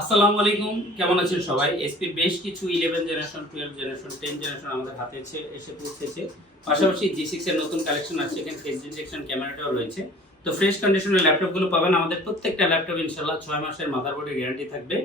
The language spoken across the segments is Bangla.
আসসালামু আলাইকুম, কেমন আছেন সবাই? এসপি বেশ কিছু 11 জেনারেশন, 12 জেনারেশন, 10 জেনারেশন আমাদের হাতে এসে পৌঁছেছে। পাশাপাশি G6 এর নতুন কালেকশন আছে, এখানে ফেস ডিটেকশন ক্যামেরাটাও রয়েছে। তো ফ্রেশ কন্ডিশনের ল্যাপটপগুলো পাবেন। আমাদের প্রত্যেকটা ল্যাপটপ ইনশাআল্লাহ 6 মাসের মাদারবোর্ডের গ্যারান্টি থাকবে।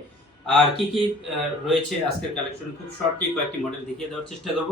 আর কি কি রয়েছে আজকের কালেকশনে খুব শর্টলি কয়েকটি মডেল দেখিয়ে দেওয়ার চেষ্টা করব।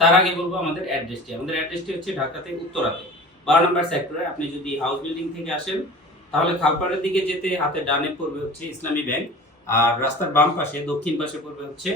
তার আগে বলবো আমাদের অ্যাড্রেসটি। আমাদের অ্যাড্রেসটি হচ্ছে ঢাকাতে উত্তরাতে 12 নম্বর সেক্টরে। আপনি যদি হাউস বিল্ডিং থেকে আসেন তাহলে খালপাড়ের দিকে যেতে হাতে ডানে পড়বে হচ্ছে ইসলামী ব্যাংক, আর রাস্তার বাম পাশে দক্ষিণ পাশে পড়বে হচ্ছে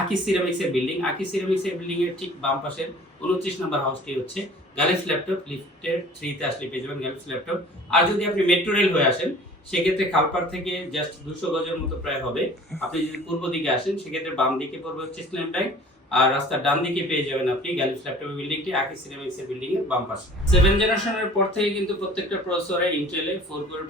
আকিস সিরামিক্সের বিল্ডিং। আকিস সিরামিক্সের বিল্ডিং এর ঠিক বাম পাশের 29 নম্বর হাউসটি হচ্ছে গ্যালাক্সি ল্যাপটপ। লিফটের 3 তে আসলে পেয়ে যাবেন গ্যালাক্সি ল্যাপটপ। আর যদি আপনি মেট্রো রেল হয়ে আসেন সেক্ষেত্রে খালপাড় থেকে জাস্ট 200 গজের মতো প্রায় হবে। আপনি যদি পূর্ব দিকে আসেন সেক্ষেত্রে বাম দিকে পড়বে হচ্ছে ইসলাম ব্যাংক, আর রাস্তার ডান দিকে পেয়ে যাবেন আপনি গ্যালাক্সি ল্যাপটপের বিল্ডিংটি আকিস সিরামিক্সের বিল্ডিং এর বাম পাশে। 7 জেনারেশনের পর থেকে কিন্তু প্রত্যেকটা প্রসেসরে ইন্টেলে 4 কোরের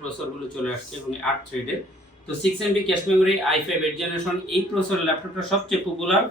প্রসেসরগুলো চলে আসছে এবং 8 থ্রেডের। তো 6 MB cache memory i5 8 generation এই প্রসেসর ল্যাপটপটা সবচেয়ে পপুলার।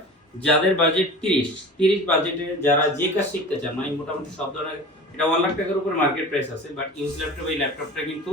যাদের বাজেট 30 বাজেটে যারা যে কাজ শিখতে চান, মানে মোটামুটি সব ধরনের, এটা 1 লাখ টাকার উপরে মার্কেট প্রাইস আছে, বাট ইউজ ল্যাপটপ এই ল্যাপটপটা কিন্তু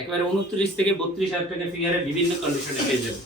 একেবারে 29 থেকে 32,000 টাকা ফিগারে বিভিন্ন কন্ডিশনে পেয়ে যাবে।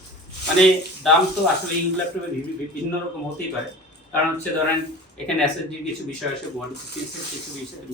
মানে দাম তো আসলে ইউজ ল্যাপটপে বিভিন্ন রকম হতেই পারে, কারণ হচ্ছে ধরেন এখানে এসএসডির কিছু বিষয় আছে, বডি সিস্টেমের কিছু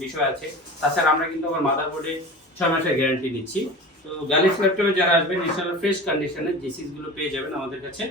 বিষয় আছে। তাছাড়া আমরা কিন্তু আমার মাদারবোর্ডে 6 মাসের গ্যারান্টি দিচ্ছি। তো গ্যালাক্সি ল্যাপটপে যারা আসবেন ইনশাআল্লাহ ফ্রেশ কন্ডিশনে G6 গুলো পেয়ে যাবেন আমাদের কাছে।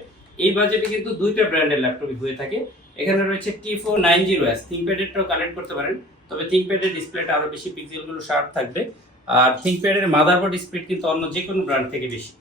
এই বাজেটে কিন্তু দুইটা ব্র্যান্ডের ল্যাপটপই হয়ে থাকে। এখানে রয়েছে T490S, থিংকপ্যাডেরটাও কালেক্ট করতে পারেন, তবে থিংকপ্যাডের ডিসপ্লেটা আরো বেশি, পিক্সেলগুলো শার্প থাকবে। আর থিংকপ্যাডের মাদারবোর্ড স্পিড কিন্তু অন্য যে কোনো ব্র্যান্ড থেকে বেশি।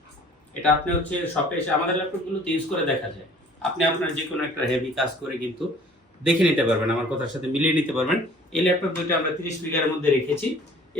এটা আপনি হচ্ছে শপে এসে আমাদের ল্যাপটপগুলোতে ইউজ করে দেখা যায়। আপনি আপনার যে কোনো একটা হেভি কাজ করে কিন্তু দেখে নিতে পারবেন, আমার কথার সাথে মিলিয়ে নিতে পারবেন। এই ল্যাপটপ দুটো আমরা 30 ফিগারের মধ্যে রেখেছি।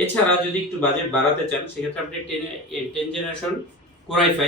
এছাড়া যদি একটু বাজেট বাড়াতে চান সেক্ষেত্রে আপনি 10 generation Core i5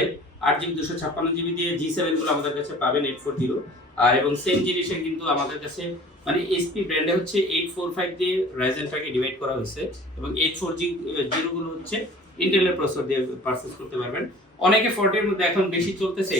8GB 256GB দিয়ে G7 গুলো আমাদের কাছে পাবেন 840। আর এবং সেম জিনিসে কিন্তু আমাদের কাছে মানে এসপি ব্র্যান্ডে হচ্ছে 845 দিয়ে রাইজেনটাকে ডিভাইড করা হয়েছে এবং 840 গুলো হচ্ছে ইন্টেলের প্রসেসর দিয়ে পারচেজ করতে পারবেন। অনেকে 40 এর মধ্যে এখন বেশি চলতেছে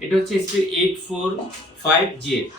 এটা হচ্ছে এসপি 845G8।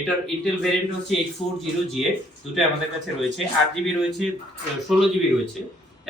এটার ইন্টেল ভেরিয়েন্ট হচ্ছে 840G8, দুটোই আমাদের কাছে রয়েছে। 8GB রয়েছে, 16GB রয়েছে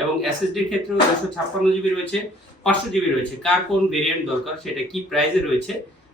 এবং এসএসডির ক্ষেত্রেও 256GB রয়েছে, 500GB রয়েছে। কার কোন ভেরিয়েন্ট দরকার, সেটা কি প্রাইসে রয়েছে।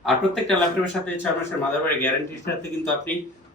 আর প্রত্যেকটা ল্যাপটপের সাথে 6 মাসের মাদারবোর্ডের গ্যারান্টির সাথে কিন্তু আপনি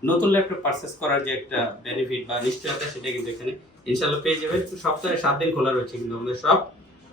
নতুন ল্যাপটপ পারচেজ করার যে একটা বেনিফিট বা নিশ্চয়তা, সেটা কিন্তু এখানে ইনশাআল্লাহ পেয়ে যাবেন। সপ্তাহে 7 দিন খোলা রয়েছে কিন্তু আমাদের শপ।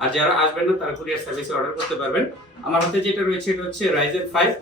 আর যারা আসবেন না তারা কুরিয়ার সার্ভিসে অর্ডার করতে পারবেন। আমার হাতে যেটা রয়েছে এটা হচ্ছে Ryzen 5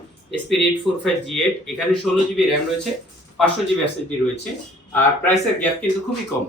SP 845G8। এখানে 16GB RAM রয়েছে, 500GB SSD রয়েছে। আর প্রাইসের গ্যাপ কিন্তু খুবই কম।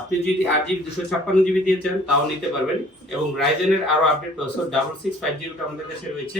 আপনি যদি 8GB 256GB দিয়ে চান তাও নিতে পারবেন। এবং রাইজেনের আরো আপডেট প্রসেসর 6650 আমাদের কাছে রয়েছে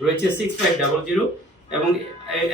6500 এবং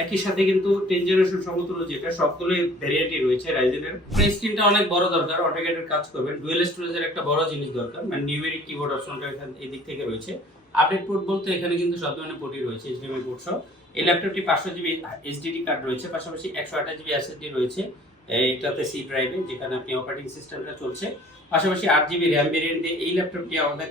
একই সাথে কিন্তু 10 জেনারেশন সমতুল্য যেটা সবগুলোই ভেরিয়েন্টই রয়েছে রাইজেনের। স্ক্রিনটা অনেক বড় দরকার, অটোক্যাডের কাজ করবেন, ডুয়াল স্টোরেজের একটা বড় জিনিস দরকার, মানে নিউমেরিক কিবোর্ড অপশনটা এখানে এই দিক থেকে রয়েছে। আপডেট পোর্ট বলতে এখানে কিন্তু সব ধরনের পোর্টই রয়েছে, HDMI পোর্ট সহ। এই ল্যাপটপটি 500GB এইচডিডি কার্ড রয়েছে, পাশাপাশি 128GB SSD রয়েছে এইটাতে সি ড্রাইভে, যেখানে আপনি অপারেটিং সিস্টেমটা চলছে। পাশাপাশি 8GB RAM ভেরিয়েন্ট দিয়ে এই ল্যাপটপটি আমাদের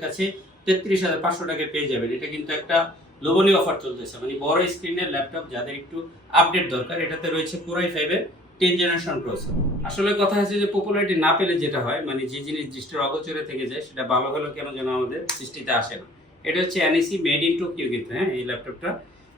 কাছে 33,500 টাকায় পেয়ে যাবেন। এটা কিন্তু একটা লোভনীয় অফার চলতেছে, মানে বড় স্ক্রিনের ল্যাপটপ যাদের একটু আপডেট দরকার। এটাতে রয়েছে Core i5 এর 10 জেনারেশন প্রসেসর। আসলে কথা হচ্ছে যে পপুলারিটি না পেলে যেটা হয়, মানে যে জিনিস দৃষ্টির অগোচরে থেকে যায় সেটা ভালো হলো কেন যেন আমাদের দৃষ্টিতে আসে না। এটা হচ্ছে NEC মেড ইন টোকিও কিন্তু, হ্যাঁ এই ল্যাপটপটা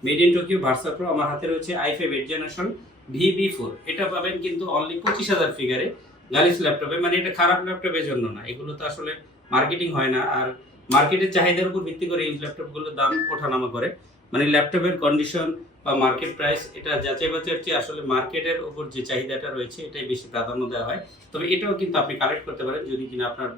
made in Tokyo versa pro. আমার হাতে রয়েছে i5 8 জেনারেশন VB4। এটা পাবেন কিন্তু অনলি 25,000 ফিগারে গ্যালাক্সি ল্যাপটপে। মানে এটা খারাপ ল্যাপটপের জন্য না, এগুলো তো আসলে মার্কেটিং হয় না। আর মার্কেটের চাহিদার উপর ভিত্তি করে এই ল্যাপটপগুলোর দাম ওঠানামা করে। মানে ল্যাপটপের কন্ডিশন বা মার্কেট প্রাইস এটা যাচাই বাছাইয়ের চেয়ে আসলে মার্কেটের উপর যে চাহিদাটা রয়েছে এটাই বেশি প্রাধান্য দেওয়া হয়। তবে এটাও কিন্তু আপনি কালেক্ট করতে পারেন যদি কিনা আপনার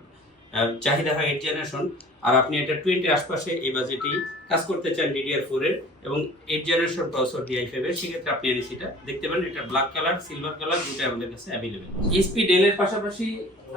চাহিদা হয় 8 জেনারেশন, আর আপনি এটা 20 আশপাশে এই বাজেটেই কাজ করতে চান DDR4 এর এবং 8 জেনারেশন প্রসেসর i5 এর, সেক্ষেত্রে আপনি NEC-টা দেখতে পারেন। এটা ব্ল্যাক কালার, সিলভার কালার দুটোই আমাদের কাছে অ্যাভেলেবেল। এইচপি ডেলের পাশাপাশি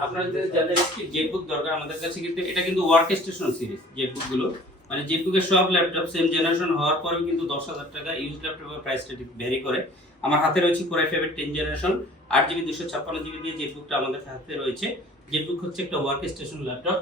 আপনাদের যাদের একটি জেটবুক দরকার আমাদের কাছে কিন্তু এটা কিন্তু ওয়ার্ক স্টেশন সিরিজ জেটবুক গুলো, মানে জেটবুকের সব ল্যাপটপ সেম জেনারেশন হওয়ার পরেও কিন্তু 10,000 টাকা ইউজ ল্যাপটপের প্রাইসটা ভ্যারি করে। আমার হাতে রয়েছে Core i5 এর 10 জেনারেশন 8GB 256GB দিয়ে জেটবুকটা আমাদের হাতে রয়েছে। জেটবুক হচ্ছে একটা ওয়ার্ক স্টেশন ল্যাপটপ।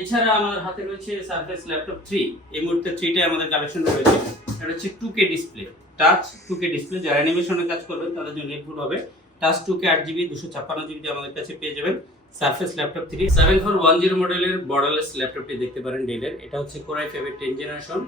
এছাড়া আমার হাতে রয়েছে সারফেস ল্যাপটপ 3। এই মুহূর্তে 3টাই আমাদের কালেকশনে রয়েছে। এটা হচ্ছে 2K display, touch 2K display. যারা অ্যানিমেশনে কাজ করবেন তাদের জন্য হেল্পফুল হবে। টাচ 2K 8GB 256GB দিয়ে আমাদের কাছে পেয়ে যাবেন সারফেস ল্যাপটপ 3। 7410 মডেলের বর্ডারলেস ল্যাপটপটি দেখতে পারেন ডেলের। এটা হচ্ছে Core i5 এর 10 জেনারেশন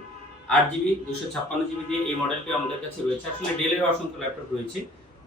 8GB 256GB দিয়ে এই মডেলটি আমাদের কাছে রয়েছে। আসলে ডেলের অসংখ্য ল্যাপটপ রয়েছে,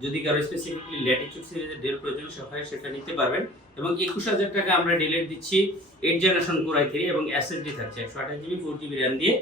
যদি কারো স্পেসিফিকলি ল্যাটিটিউড সিরিজের ডেল প্রয়োজন হয় সেটা নিতে পারবেন। এবং 21000 টাকা আমরা ডেলের দিচ্ছি 8 জেনারেশন কোর i3 এবং এসএসডি থাকছে 128GB 4GB র্যাম দিয়ে।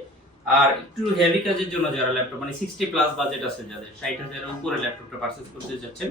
আর একটু হেভি কাজের জন্য যারা ল্যাপটপ মানে 60 প্লাস বাজেট আছে, যাদের 60000 এর উপরে ল্যাপটপটা পারচেজ করতে যাচ্ছেন,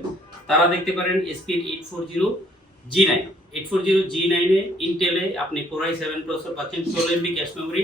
তারা দেখতে পারেন এসপির 840G9 840G9 এ ইন্টেলে আপনি Core i7 প্রসেসর পাচ্ছেন, 16MB ক্যাশ মেমরি,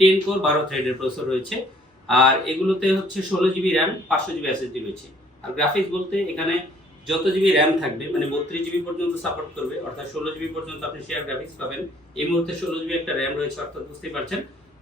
10 কোর 12 থ্রেডের প্রসেসর রয়েছে। আর এগুলোতে হচ্ছে 16GB র্যাম 500GB এসএসডি রয়েছে। আর গ্রাফিক্স বলতে এখানে যত জিবি র্যাম থাকবে মানে 32GB পর্যন্ত সাপোর্ট করবে, অর্থাৎ 16GB পর্যন্ত আপনি শেয়ার গ্রাফিক্স পাবেন। এই মুহূর্তে 16GB একটা র্যাম রয়েছে, অর্থাৎ বুঝতেই পারছেন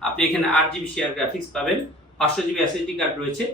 আপনি এখানে 8GB শেয়ার গ্রাফিক্স পাবেন, 500GB এসএসডি কার্ড রয়েছে,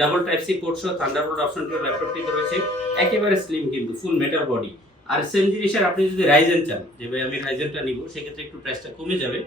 ডাবল টাইপ সি পোর্ট সহ থান্ডারবোল্ট অপশনটি ল্যাপটপটিতে রয়েছে, একেবারে স্লিম কিন্তু ফুল মেটাল বডি। আর সেম জিনিসের আপনি যদি রাইজেন চান যে ভাই আমি রাইজেনটা নিব, সেক্ষেত্রে একটু প্রাইসটা কমে যাবে।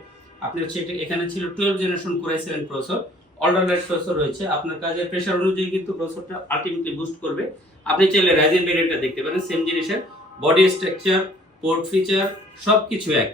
আপনি হচ্ছে এখানে ছিল 12 generation Core i7 processor, alternate processor রয়েছে, আপনার কাজের প্রেসার অনুযায়ী কিন্তু প্রসেসরটা আলটিমেটলি বুস্ট করবে। আপনি চাইলে রাইজেন ভেরিয়েন্টটা দেখতে পারেন, সেম জিনিসের বডি স্ট্রাকচার, পোর্ট ফিচার সবকিছু এক।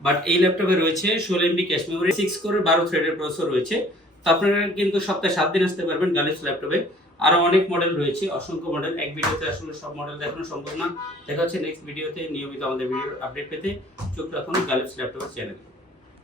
বাট এই ল্যাপটপে রয়েছে 16MB ক্যাশ মেমরি, 6 কোর 12 থ্রেডের প্রসেসর রয়েছে। তো আপনারা কিন্তু সপ্তাহে 7 দিন আসতে পারবেন গালিফ ল্যাপটপে। আরো অনেক মডেল রয়েছে, অসংখ্য মডেল, এক ভিডিওতে আসলে সব মডেল দেখানো সম্ভব না। দেখা হচ্ছে নেক্সট ভিডিওতে। নিয়মিত আমাদের ভিডিও আপডেট পেতে চোখ রাখুন গালিফ ল্যাপটপের চ্যানেলে।